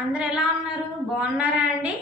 అందరు ఎలా ఉన్నారు? బాగున్నారా అండి?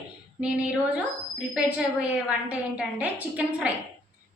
నేను ఈరోజు ప్రిపేర్ చేయబోయే వంట ఏంటంటే చికెన్ ఫ్రై.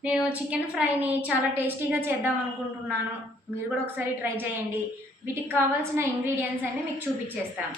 నేను చికెన్ ఫ్రైని చాలా టేస్టీగా చేద్దాం అనుకుంటున్నాను. మీరు కూడా ఒకసారి ట్రై చేయండి. వీటికి కావాల్సిన ఇంగ్రీడియంట్స్ అన్ని మీకు చూపించేస్తాను.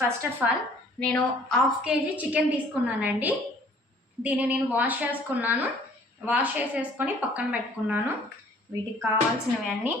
ఫస్ట్ ఆఫ్ ఆల్ నేను 1/2 kg చికెన్ తీసుకున్నానండి. దీన్ని నేను వాష్ చేసేసుకొని పక్కన పెట్టుకున్నాను. వీటికి కావాల్సినవి అన్నీ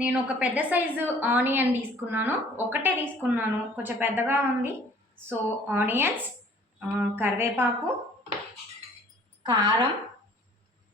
నేను ఒక పెద్ద సైజు ఆనియన్ తీసుకున్నాను. ఒకటే తీసుకున్నాను, కొంచెం పెద్దగా ఉంది. సో ఆనియన్స్, కరివేపాకు, కారం,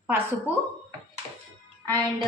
పసుపు అండ్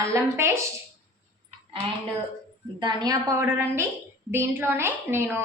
అల్లం పేస్ట్ అండ్ ధనియా పౌడర్ అండి. దీంట్లోనే నేను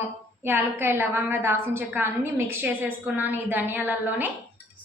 యాలక్కాయ, లవంగ, దాల్చిన చెక్క అన్నీ మిక్స్ చేసేసుకున్నాను ఈ ధనియాలలోనే.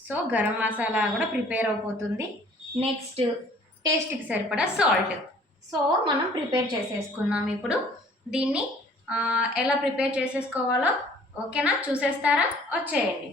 సో గరం మసాలా కూడా ప్రిపేర్ అయిపోతుంది. నెక్స్ట్ టేస్ట్కి సరిపడా సాల్ట్. సో మనం ప్రిపేర్ చేసేసుకున్నాం. ఇప్పుడు దీన్ని ఎలా ప్రిపేర్ చేసేసుకోవాలో ఓకేనా, చూసేస్తారా? వచ్చేయండి.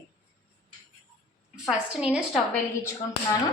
ఫస్ట్ నేను స్టవ్ వెలిగించుకుంటున్నాను.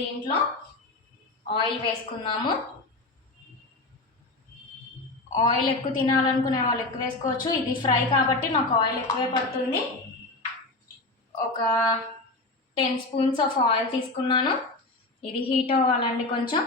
దీంట్లో ఆయిల్ వేసుకుందాము. ఆయిల్ ఎక్కువ తినాలనుకునే వాళ్ళు ఎక్కువ వేసుకోవచ్చు. ఇది ఫ్రై కాబట్టి నాకు ఆయిల్ ఎక్కువే పడుతుంది. ఒక 10 స్పూన్స్ ఆఫ్ ఆయిల్ తీసుకున్నాను. ఇది హీట్ అవ్వాలండి. కొంచెం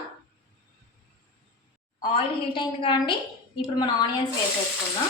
ఆయిల్ హీట్ అయింది కాండి. ఇప్పుడు మనం ఆనియన్స్ వేసేసుకుందాం.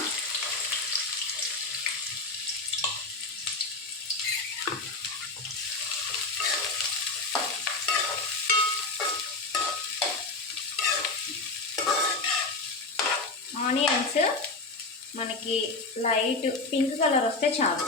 ఆనియన్స్ మనకి లైట్ పింక్ కలర్ వస్తే చాలు,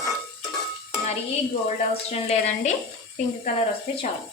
మరీ గోల్డ్ అవసరం లేదండి. పింక్ కలర్ వస్తే చాలు.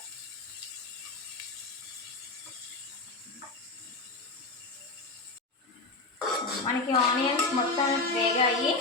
మనకి ఆనియన్స్ మొత్తం వేగాయి,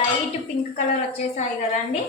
లైట్ పింక్ కలర్ వచ్చేసాయి కదండి.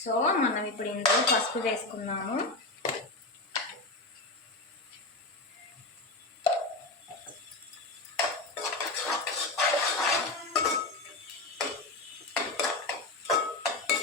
సో మనం ఇప్పుడు ఇందులో పసుపు వేసుకున్నాము.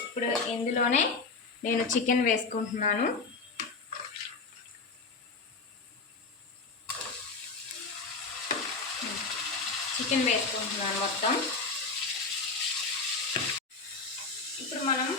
ఇప్పుడు ఇందులోనే నేను చికెన్ వేసుకుంటున్నాను. చికెన్ వేసుకుంటున్నాను మొత్తం. ఇప్పుడు మనం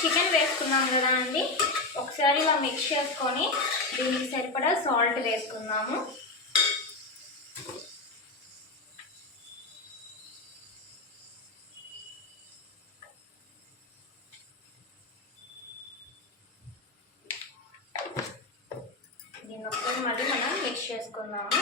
చికెన్ వేసుకున్నాం కదా అండి, ఒకసారి ఇలా మిక్స్ చేసుకొని దీనికి సరిపడా సాల్ట్ వేసుకుందాము. దీన్ని ఒకసారి మళ్ళీ మనం మిక్స్ చేసుకుందాము.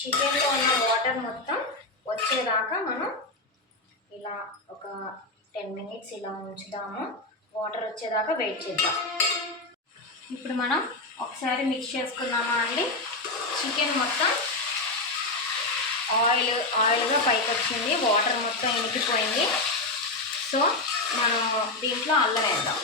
చికెన్లో ఉన్న వాటర్ మొత్తం వచ్చేదాకా మనం ఇలా ఒక 10 minutes ఇలా ఉంచుదాము. వాటర్ వచ్చేదాకా వెయిట్ చేద్దాం. ఇప్పుడు మనం ఒకసారి మిక్స్ చేసుకుందామా అండి. చికెన్ మొత్తం ఆయిల్గా పైకి వచ్చింది, వాటర్ మొత్తం ఇంకిపోయింది. సో మనం దీంట్లో అల్లం వేద్దాం.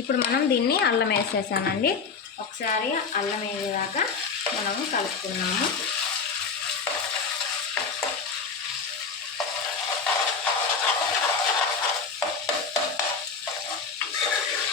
ఇప్పుడు మనం దీన్ని అల్లం వేసేసానండి. ఒకసారి అల్లం వేసేదాకా మనము కలుపుకున్నాము.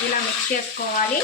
ఇలా మిక్స్ చేసుకోవాలి.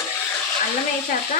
అల్లం వేసాక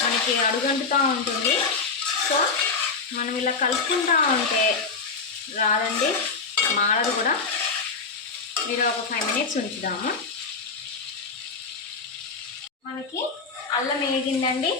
మనకి అడుగంటుతూ ఉంటుంది. సో మనం ఇలా కలుపుకుంటూ ఉంటే రాదండి, మాడదు కూడా. మీరు ఒక 5 minutes ఉంచుదాము. మనకి అల్లం వేగిందండి.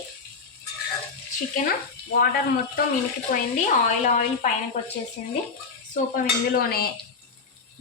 చికెన్ వాటర్ మొత్తం ఇనికిపోయింది, ఆయిల్ పైనకి వచ్చేసింది. సూపర్. ఇందులోనే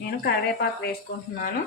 నేను కరివేపాకు వేసుకుంటున్నాను.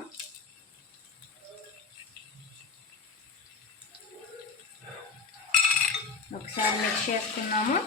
ఒకసారి మిక్స్ చేసుకున్నాము.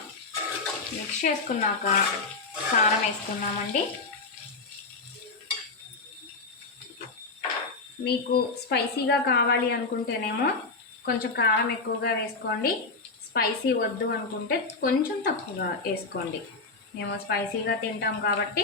మిక్స్ చేసుకున్నాక కారం వేసుకున్నామండి. మీకు స్పైసీగా కావాలి అనుకుంటేనేమో కొంచెం కారం ఎక్కువగా వేసుకోండి. స్పైసీ వద్దు అనుకుంటే కొంచెం తక్కువగా వేసుకోండి. మేము స్పైసీగా తింటాం కాబట్టి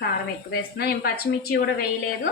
కారం ఎక్కువ వేస్తున్నాను. నేను పచ్చిమిర్చి కూడా వేయలేదు.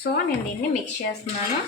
సో నేను దీన్ని మిక్స్ చేస్తున్నాను.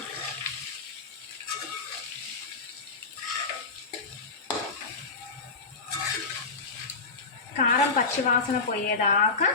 కారం పచ్చివాసన పోయేదాకా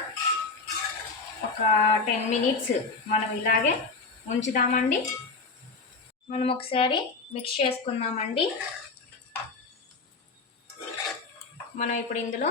ఒక 10 మినిట్స్ మనం ఇలాగే ఉంచుదామండి. మనం ఒకసారి మిక్స్ చేసుకుందామండి. మనం ఇప్పుడు ఇందులో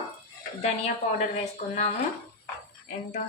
ధనియా పౌడర్ వేసుకుందాము. ఎంతో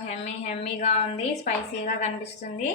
హెమ్మీగా ఉంది, స్పైసీగా కనిపిస్తుంది.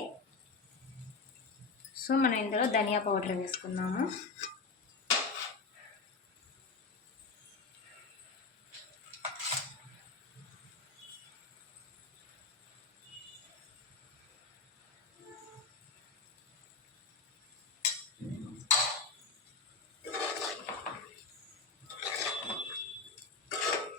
సో మనం ఇందులో ధనియా పౌడర్ వేసుకుందాము.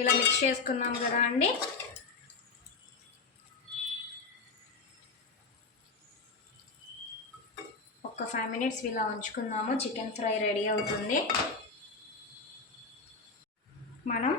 ఇలా మిక్స్ చేసుకున్నాం కదా అండి. ఒక 5 మినిట్స్ ఇలా ఉంచుకుందాము. చికెన్ ఫ్రై రెడీ అవుతుంది. మనం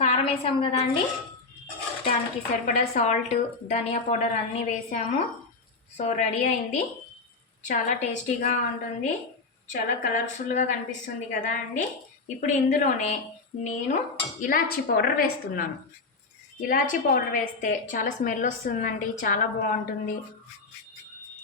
కారం వేసాం కదా అండి, దానికి సరిపడా సాల్ట్, ధనియా పౌడర్ అన్నీ వేసాము. సో రెడీ అయింది. చాలా టేస్టీగా ఉంటుంది, చాలా కలర్ఫుల్గా కనిపిస్తుంది కదా అండి. ఇప్పుడు ఇందులోనే నేను ఇలాచీ పౌడర్ వేస్తున్నాను. ఇలాచీ పౌడర్ వేస్తే చాలా స్మెల్ వస్తుందండి, చాలా బాగుంటుంది,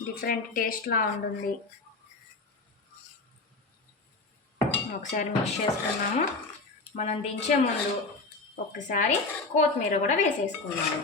డిఫరెంట్ టేస్ట్లా ఉంటుంది. ఒకసారి మిక్స్ చేసుకున్నాము. మనం దించే ముందు ఒకసారి కొత్తిమీర కూడా వేసేసుకున్నాము.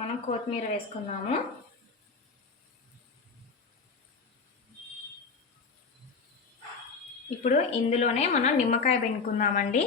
మనం కొత్తిమీర వేసుకున్నాము. ఇప్పుడు ఇందులోనే మనం నిమ్మకాయ పిండుకుందామండి.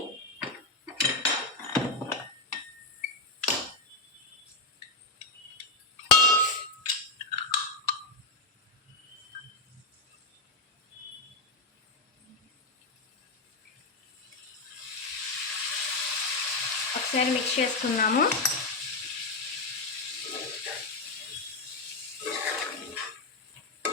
ఒకసారి మిక్స్ చేసుకున్నాము.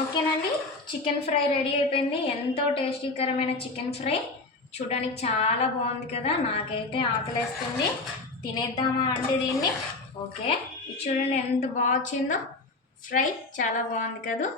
ఓకేనండి, చికెన్ ఫ్రై రెడీ అయిపోయింది. ఎంతో టేస్టీకరమైన చికెన్ ఫ్రై, చూడడానికి చాలా బాగుంది కదా. నాకైతే ఆకలేస్తుంది, తినేద్దామా అండి దీన్ని. ఓకే, ఇది చూడండి ఎంత బాగా వచ్చిందో ఫ్రై, చాలా బాగుంది కదా.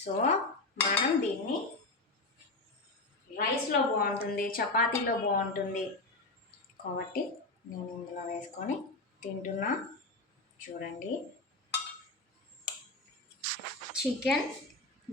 సో మనం దీన్ని రైస్లో బాగుంటుంది, చపాతీలో బాగుంటుంది కాబట్టి నేను ఇందులో వేసుకొని తింటున్నా. చూడండి, చికెన్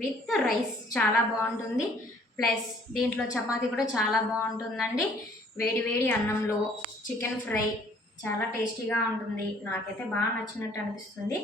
విత్ రైస్ చాలా బాగుంటుంది. ప్లస్ దీంట్లో చపాతీ కూడా చాలా బాగుంటుందండి. వేడి వేడి అన్నంలో చికెన్ ఫ్రై చాలా టేస్టీగా ఉంటుంది. నాకైతే బాగా నచ్చినట్టు అనిపిస్తుంది.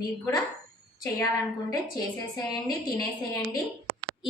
మీకు కూడా చేయాలనుకుంటే చేసేసేయండి, తినేసేయండి.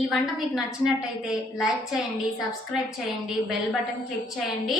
ఈ వంట మీకు నచ్చినట్టయితే లైక్ చేయండి, సబ్స్క్రైబ్ చేయండి, బెల్ బటన్ క్లిక్ చేయండి.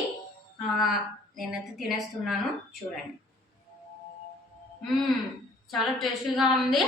నేనైతే తినేస్తున్నాను, చూడండి. చాలా టేస్టీగా ఉంది,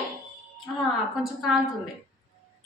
కొంచెం కాలుతుంది.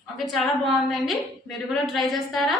ఓకే, చాలా బాగుందండి. మీరు కూడా ట్రై చేస్తారా?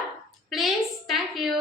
Please, thank you.